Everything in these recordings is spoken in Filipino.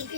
Ito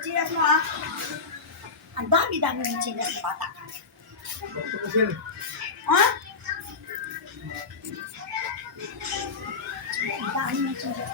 chinas mo ha. Ang dami-dami ng chinas ng bata. Ha? Ang dami ng chinas.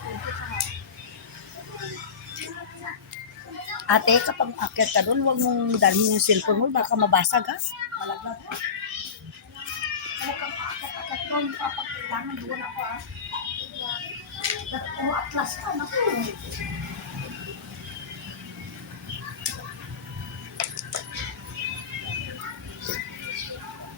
Ate, kapag akyat ka doon, huwag mong dalhin yung cellphone mo, baka mabasag ha. Malaglag ha. Kaya kang akyat doon, kapag kailangan doon ako ha. Kung atlas ka, naku.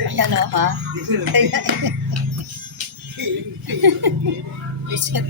Ayan o, ha? Reset.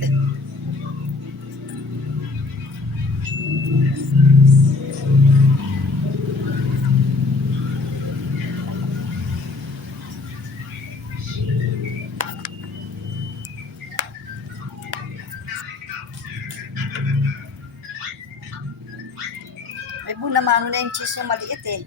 May bunamano na yung cheese yung maliit eh.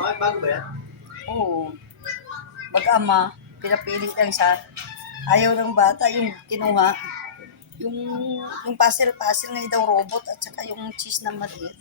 Bakit bago ba yan? Oo. Mag-ama, pinapili lang siya. Ayaw ng bata yung kinuha. Yung puzzle na daw robot at saka yung cheese na maliit.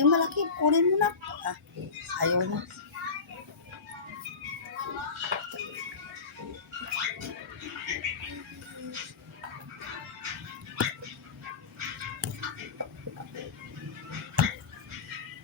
Yung malaki, kunin mo na. Ah, ayaw na.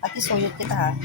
Ate, suyot kita ha.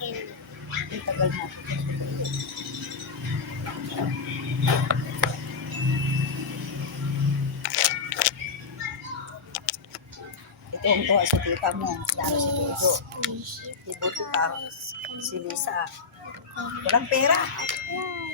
Okay. Ang tagal na. Ito ang tuwa si tita mo. Lalo si Tudo. Ibuti pa si Lisa. Walang pera. Wow.